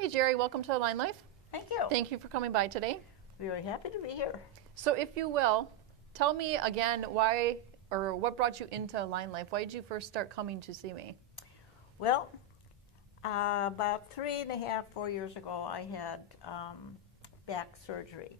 Hey Jerry, welcome to AlignLife. Thank you. Thank you for coming by today. Very happy to be here. So if you will, tell me again why or what brought you into AlignLife? Why did you first start coming to see me? Well, about 3.5, 4 years ago, I had back surgery.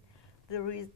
The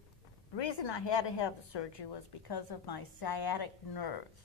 reason I had to have the surgery was because of my sciatic nerves.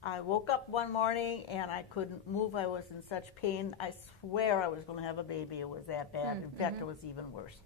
I woke up one morning and I couldn't move. I was in such pain. I swear I was going to have a baby. It was that bad. In fact, it was even worse.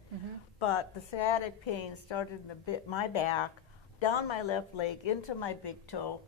But the sciatic pain started in my back, down my left leg, into my big toe,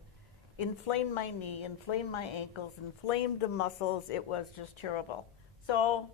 inflamed my knee, inflamed my ankles, inflamed the muscles. It was just terrible. So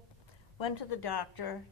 went to the doctor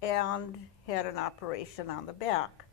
and had an operation on the back,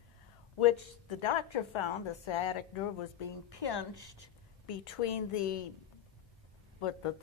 which the doctor found the sciatic nerve was being pinched between the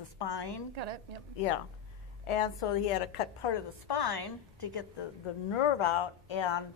spine. Got it, yep. Yeah. And so he had to cut part of the spine to get the nerve out, and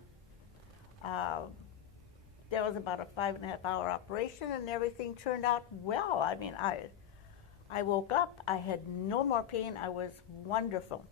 that was about a 5.5-hour operation, and everything turned out well. I mean, I woke up, I had no more pain, I was wonderful.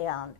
And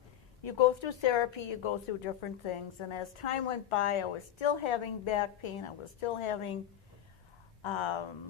you go through therapy, you go through different things, and as time went by, I was still having back pain, I was still having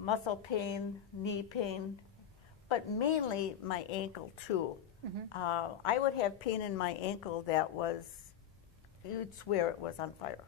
muscle pain, knee pain, but mainly my ankle too. I would have pain in my ankle that was, you'd swear it was on fire.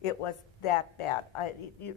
It was that bad. You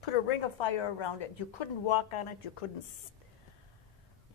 put a ring of fire around it. You couldn't walk on it. You couldn't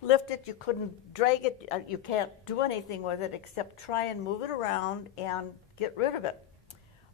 lift it. You couldn't drag it. You can't do anything with it except try and move it around and get rid of it.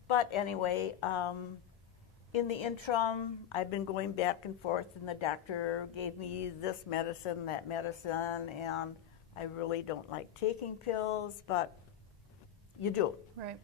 But anyway, in the interim, I've been going back and forth, and the doctor gave me this medicine, that medicine, and I really don't like taking pills, but you do. Right.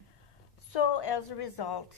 So as a result,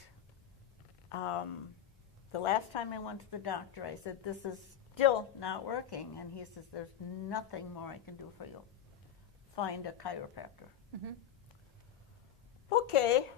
the last time I went to the doctor, I said, this is still not working. And he says, there's nothing more I can do for you. Find a chiropractor. Okay.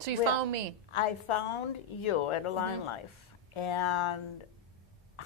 So you found me. I found you at AlignLife, and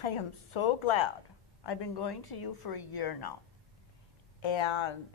I am so glad. I've been going to you for a year now. And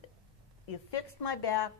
you fixed my back.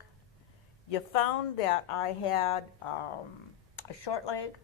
You found that I had a short leg.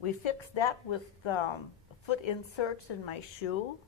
We fixed that with foot inserts in my shoe.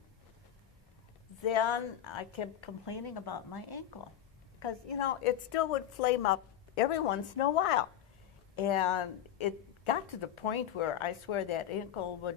Then I kept complaining about my ankle because, you know, it still would flame up every once in a while. And it got to the point where I swear that ankle would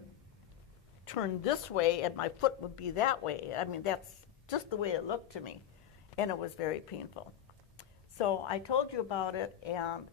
turn this way and my foot would be that way. I mean, that's just the way it looked to me. And it was very painful. So I told you about it, and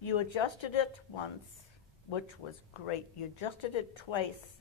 you adjusted it once, which was great. You adjusted it twice.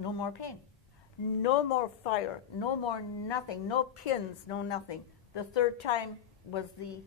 No more pain. No more fire. No more nothing. No pins. No nothing. The third time was the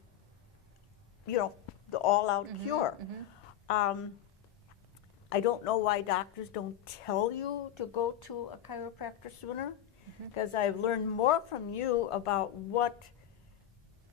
all-out cure. I don't know why doctors don't tell you to go to a chiropractor sooner, because I've learned more from you about what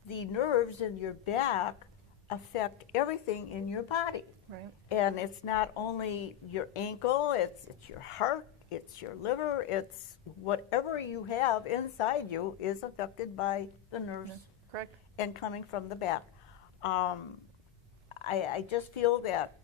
the nerves in your back affect everything in your body. Right. And it's not only your ankle, it's your heart, it's your liver, it's whatever you have inside you is affected by the nerves. Correct. And coming from the back. I just feel that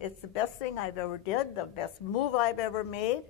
it's the best thing I've ever did, the best move I've ever made.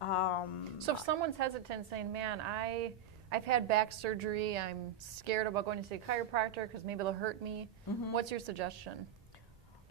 So if someone's hesitant saying, man, I've had back surgery, I'm scared about going to see a chiropractor because maybe it'll hurt me, what's your suggestion?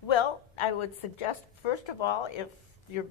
Well, I would suggest, first of all, if you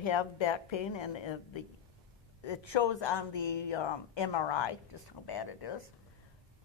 have back pain and it shows on the MRI just how bad it is,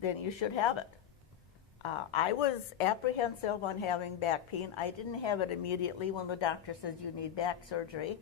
then you should have it. I was apprehensive on having back pain. I didn't have it immediately when the doctor says you need back surgery.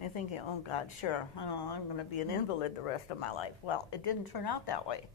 I'm thinking, oh God, sure, I'm going to be an invalid the rest of my life. Well, it didn't turn out that way.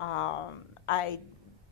I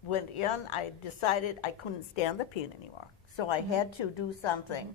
went in, I decided I couldn't stand the pain anymore. So I had to do something,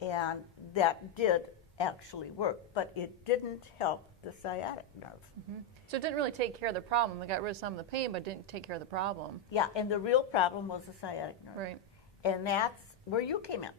and that did actually work, but it didn't help the sciatic nerve. So it didn't really take care of the problem. It got rid of some of the pain, but didn't take care of the problem. Yeah, and the real problem was the sciatic nerve. Right. And that's where you came in.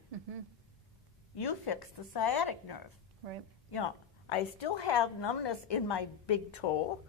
You fixed the sciatic nerve. Right. You know, I still have numbness in my big toe,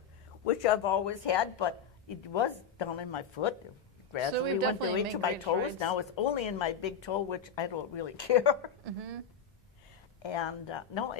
which I've always had, but it was down in my foot. It gradually went to my toes. Strides. Now it's only in my big toe, which I don't really care. Mm-hmm. And no,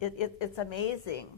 it's amazing.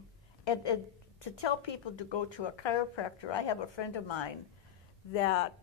And to tell people to go to a chiropractor, I have a friend of mine that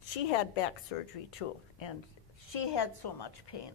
she had back surgery too, and she had so much pain.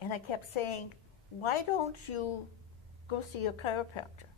And I kept saying, why don't you go see a chiropractor?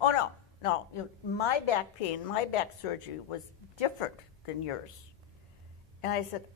Oh, no, my back pain, my back surgery was different than yours. And I said,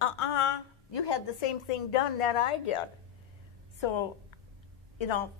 you had the same thing done that I did. So,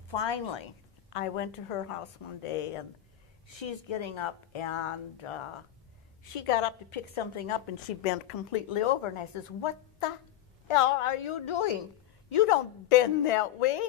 finally, I went to her house one day, and she's getting up, and she got up to pick something up, and she bent completely over. And I says, what the hell are you doing? You don't bend that way.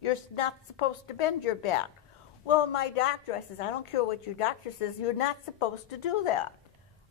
You're not supposed to bend your back. Well, my doctor, I says, I don't care what your doctor says, you're not supposed to do that.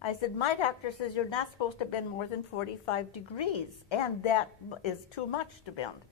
I said, my doctor says you're not supposed to bend more than 45 degrees, and that is too much to bend.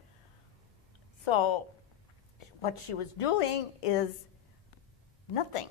So what she was doing is nothing.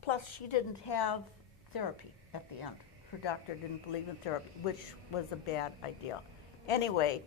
Plus, she didn't have therapy at the end. Her doctor didn't believe in therapy, which was a bad idea. Anyway,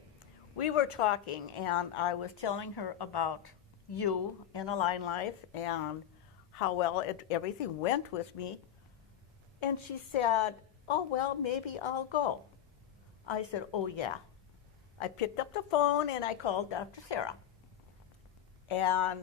we were talking, and I was telling her about you and AlignLife and how well everything went with me. And she said, oh, well, maybe I'll go. I said, oh, yeah. I picked up the phone, and I called Dr. Sarah. And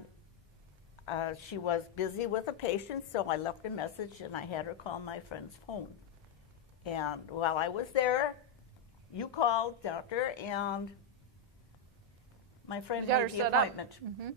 she was busy with a patient, so I left a message, and I had her call my friend's phone. And while I was there, you called, doctor, and my friend made the appointment. Mm-hmm.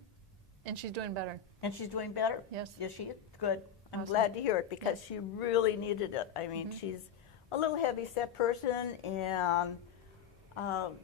And she's doing better. And she's doing better? Yes. Yes, she is? Good. I'm Awesome. glad to hear it, because she really needed it. I mean, she's a little heavy-set person, and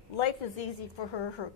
life is easy for her.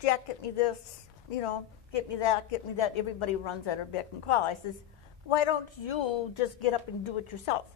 Jack, get me this, get me that. Everybody runs at her beck and call. I says, why don't you just get up and do it yourself?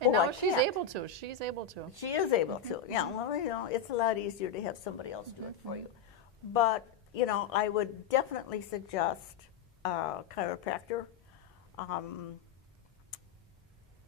And now she's able to. She's able to. She is able to. Yeah, well, it's a lot easier to have somebody else do it for you. But, I would definitely suggest chiropractor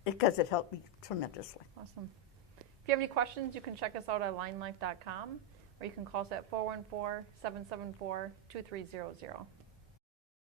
because it helped me tremendously. Awesome. If you have any questions, you can check us out at AlignLife.com, or you can call us at 414-774-2300.